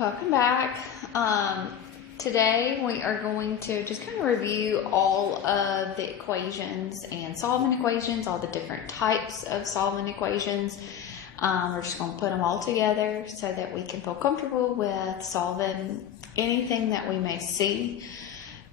Welcome back. Today we are going to just kind of review all of the equations and solving equations, all the different types of solving equations. We're just going to put them all together so that we can feel comfortable with solving anything that we may see.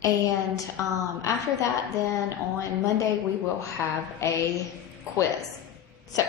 And after that, then on Monday, we will have a quiz. So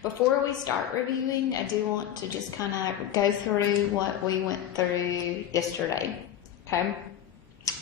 before we start reviewing, I do want to just kind of go through what we went through yesterday. Okay,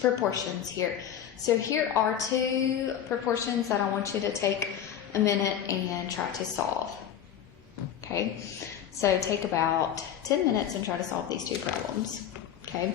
proportions here. So here are two proportions that I want you to take a minute and try to solve. Okay, so take about 10 minutes and try to solve these two problems. Okay,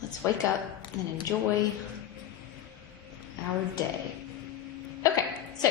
let's wake up and enjoy our day. Okay, so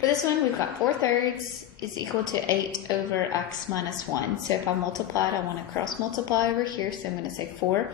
for this one, we've got 4/3 is equal to 8 over x minus 1. So if I multiply it, I want to cross multiply over here. So I'm going to say 4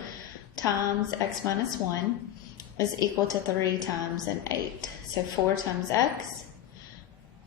times x minus 1 is equal to 3 times an 8. So 4 times x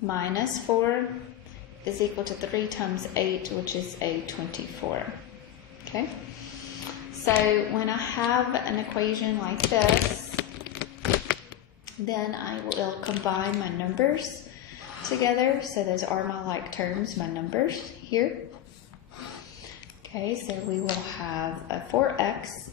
minus 4 is equal to 3 times 8, which is a 24. Okay? So when I have an equation like this, then I will combine my numbers together. So those are my like terms, my numbers here. Okay, so we will have a 4x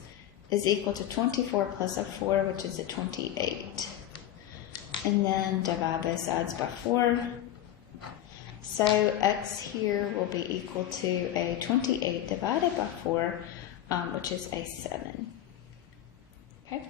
is equal to 24 plus a 4, which is a 28. And then divide both sides by 4. So x here will be equal to a 28 divided by 4, which is a 7. Okay,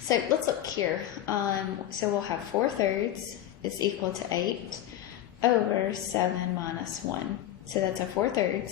so let's look here. So we'll have 4/3 is equal to 8 over 7 minus 1. So that's a 4/3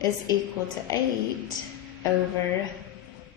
is equal to 8 over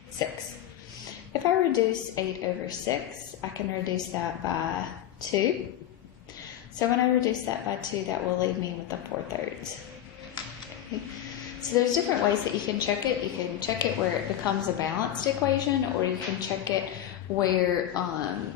6. If I reduce 8 over 6, I can reduce that by 2. So when I reduce that by 2, that will leave me with the 4/3. Okay. So there's different ways that you can check it. You can check it where it becomes a balanced equation, or you can check it where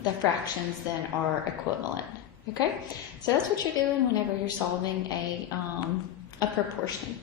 the fractions then are equivalent. Okay, so that's what you're doing whenever you're solving a proportion.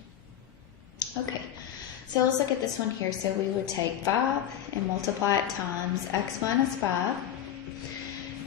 Okay, so let's look at this one here. So we would take 5 and multiply it times x minus 5,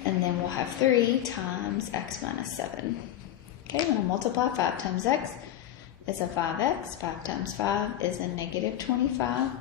and then we'll have 3 times x minus 7. Okay, when I multiply 5 times x, it's a 5x. 5 times 5 is a negative 25.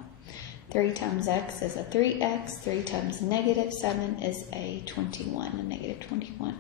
3 times x is a 3x. 3 times negative 7 is a 21, a negative 21.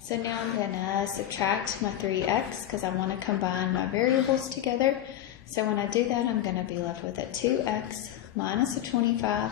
So now I'm going to subtract my 3x because I want to combine my variables together. So when I do that, I'm going to be left with a 2x minus a 25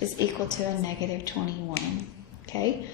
is equal to a negative 21. Okay,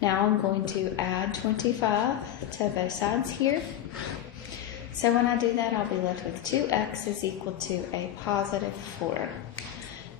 now I'm going to add 25 to both sides here. So when I do that, I'll be left with 2x is equal to a positive 4.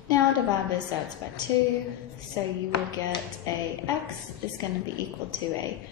Now divide both sides by 2, so you will get a x is going to be equal to a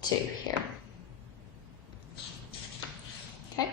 2 here. Okay,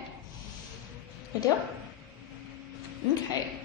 good deal? Okay,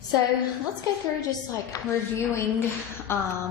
so let's go through just like reviewing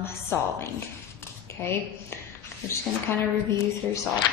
solving. Okay, we're just going to kind of review through solving.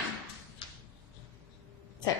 So,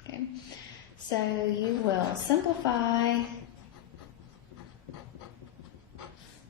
okay, so you will simplify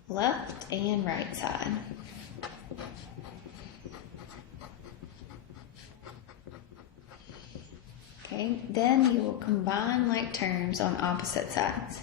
left and right side. Okay, then you will combine like terms on opposite sides.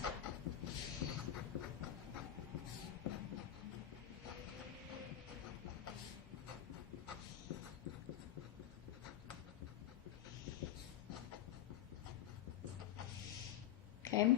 Okay,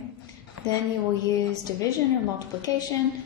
then you will use division or multiplication.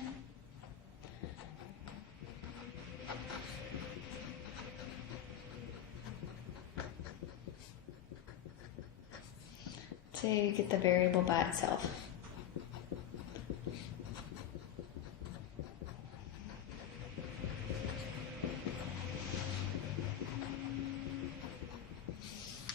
To get the variable by itself.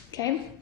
Okay.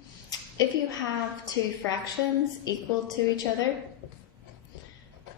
If you have two fractions equal to each other,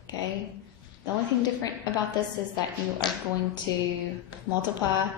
okay, The only thing different about this is that you are going to multiply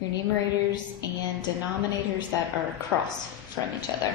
your numerators and denominators that are across from each other.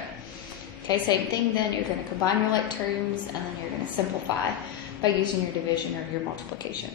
Okay, same thing then, you're going to combine your like terms and then you're going to simplify by using your division or your multiplication.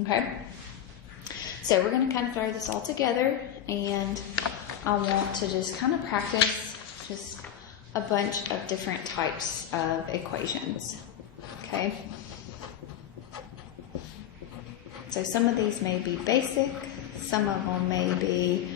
Okay, so we're going to kind of throw this all together, and I want to just kind of practice just a bunch of different types of equations. Okay, so some of these may be basic, some of them may be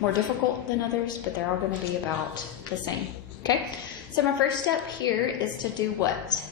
more difficult than others, but they're all going to be about the same. Okay, so my first step here is to do what?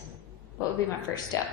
What would be my first step?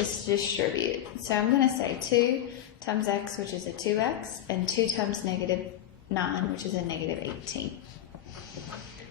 Is to distribute. So I'm going to say 2 times x, which is a 2x, and 2 times negative 9, which is a negative 18.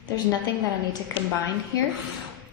There's nothing that I need to combine here.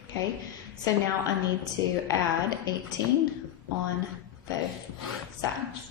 Okay, so now I need to add 18 on both sides.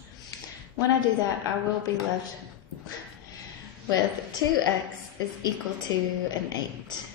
When I do that, I will be left with 2x is equal to an 8.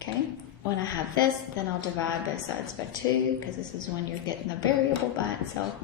Okay, when I have this, then I'll divide both sides by 2, because this is when you're getting the variable by itself.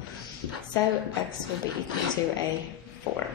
So x will be equal to a 4.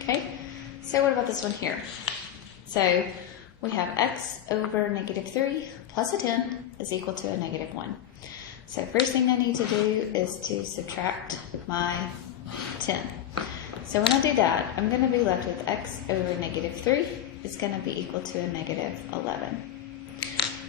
Okay, so what about this one here? So we have x over negative 3 plus a 10 is equal to a negative 1. So first thing I need to do is to subtract my 10. So when I do that, I'm going to be left with x over negative 3 is going to be equal to a negative 11.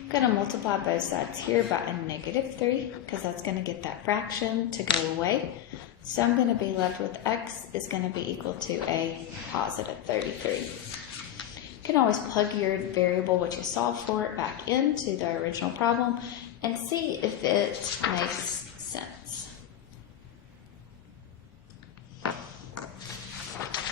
I'm going to multiply both sides here by a negative 3, because that's going to get that fraction to go away. So I'm going to be left with x is going to be equal to a positive 33. You can always plug your variable, what you solved for it, back into the original problem and see if it makes sense.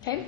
Okay,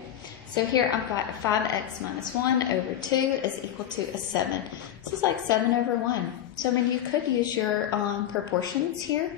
so here I've got 5x minus 1 over 2 is equal to a 7. This is like 7 over 1. So, I mean, you could use your proportions here.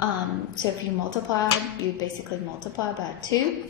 So if you multiply, you basically multiply by 2.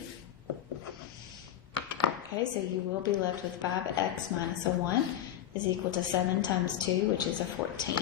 Okay, so you will be left with 5x minus a 1 is equal to 7 times 2, which is a 14.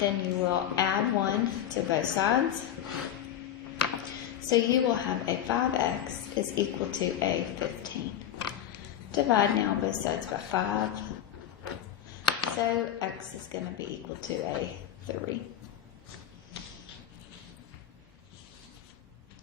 Then you will add 1 to both sides. So you will have a 5x is equal to a 15. Divide now both sides by 5. So x is going to be equal to a 3.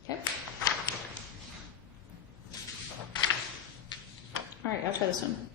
Okay. All right, I'll try this one.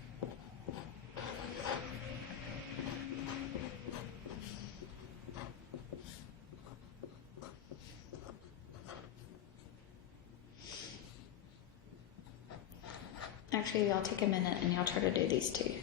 Actually, y'all take a minute and y'all try to do these two.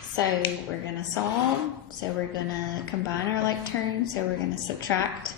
So we're going to solve, so we're going to combine our like terms, so we're going to subtract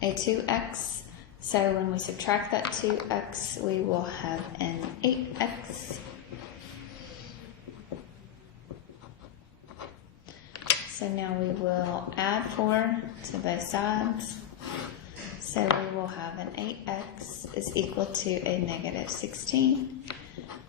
a 2x. So when we subtract that 2x, we will have an 8x. So now we will add 4 to both sides. So we will have an 8x is equal to a negative 16.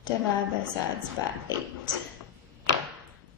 Divide both sides by 8.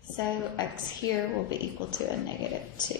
So x here will be equal to a negative 2.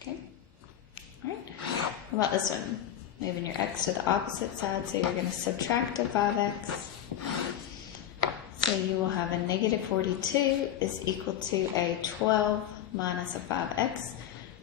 Okay. All right. How about this one? Moving your x to the opposite side, so you're going to subtract a 5x. So you will have a negative 42 is equal to a 12 minus a 5x,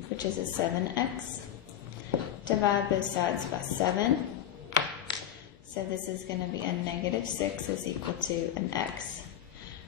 which is a 7x. Divide both sides by 7. So this is going to be a negative 6 is equal to an x.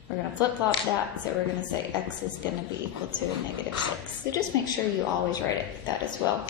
We're going to flip-flop that, so we're going to say x is going to be equal to a negative 6. So just make sure you always write it like that as well.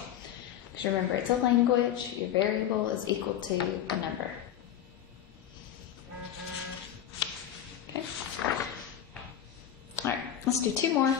Because remember, it's a language. Your variable is equal to a number. Okay. All right, let's do 2 more.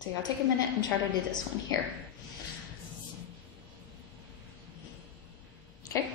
So y'all take a minute and try to do this one here. Okay,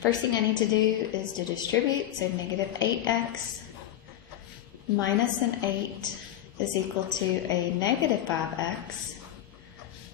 first thing I need to do is to distribute. So negative 8x minus an 8 is equal to a negative 5x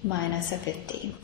minus a 50.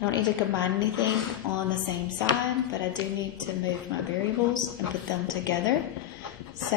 I don't need to combine anything on the same side, but I do need to move my variables and put them together. So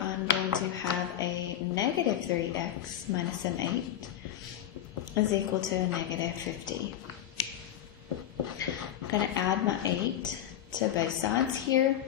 I'm going to have a negative 3x minus an 8 is equal to a negative 50. I'm going to add my 8 to both sides here.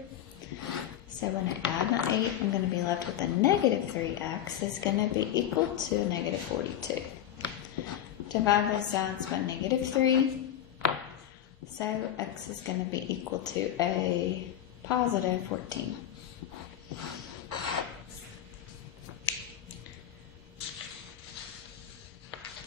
So when I add my 8, I'm going to be left with a negative 3x is going to be equal to a negative 42. Divide both sides by negative 3. So x is going to be equal to a positive 14.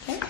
Okay.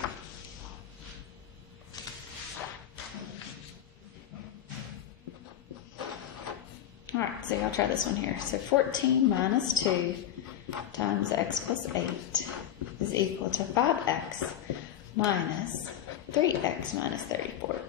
All right, so y'all try this one here. So 14 minus 2 times x plus 8 is equal to 5x minus 3x minus 34.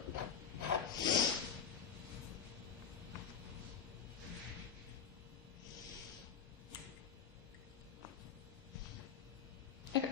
Okay,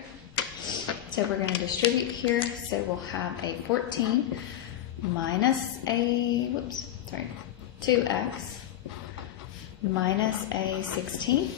so we're going to distribute here. So we'll have a 14 minus a, 2x minus a 16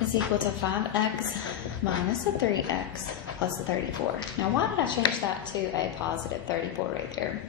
is equal to 5x minus a 3x plus a 34. Now, why did I change that to a positive 34 right there?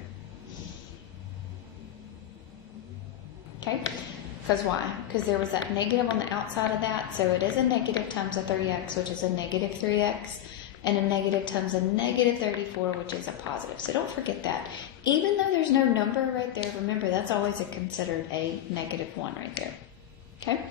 Okay, because why? Because there was that negative on the outside of that, so it is a negative times a 3x, which is a negative 3x, and a negative times a negative 34, which is a positive. So don't forget that. Even though there's no number right there, remember that's always considered a negative 1 right there. Okay,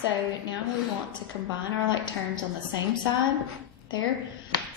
so now we want to combine our like terms on the same side there.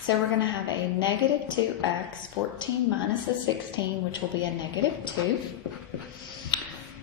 So we're going to have a negative 2x, 14 minus a 16, which will be a negative 2.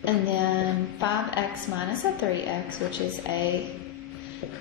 And then 5x minus a 3x, which is a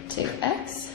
2x.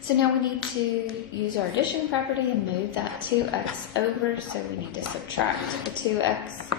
So now we need to use our addition property and move that 2x over. So we need to subtract the 2x.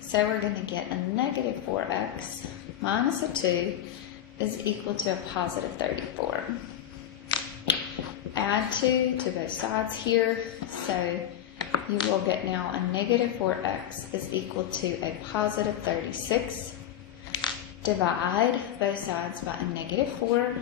So we're going to get a negative 4x minus a 2 is equal to a positive 34. Add 2 to both sides here. So you will get now a negative 4x is equal to a positive 36. Divide both sides by a negative 4.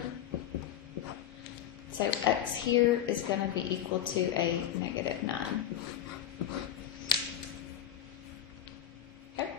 So x here is going to be equal to a negative 9. Okay.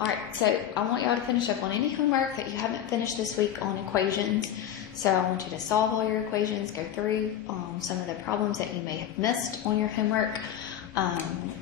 All right, so I want y'all to finish up on any homework that you haven't finished this week on equations. So I want you to solve all your equations, go through some of the problems that you may have missed on your homework.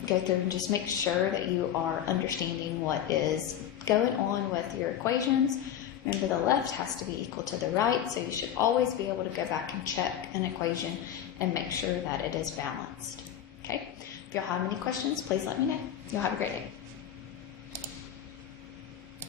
Go through and just make sure that you are understanding what is going on with your equations. Remember, the left has to be equal to the right, so you should always be able to go back and check an equation and make sure that it is balanced. Okay? If y'all have any questions, please let me know. Y'all have a great day.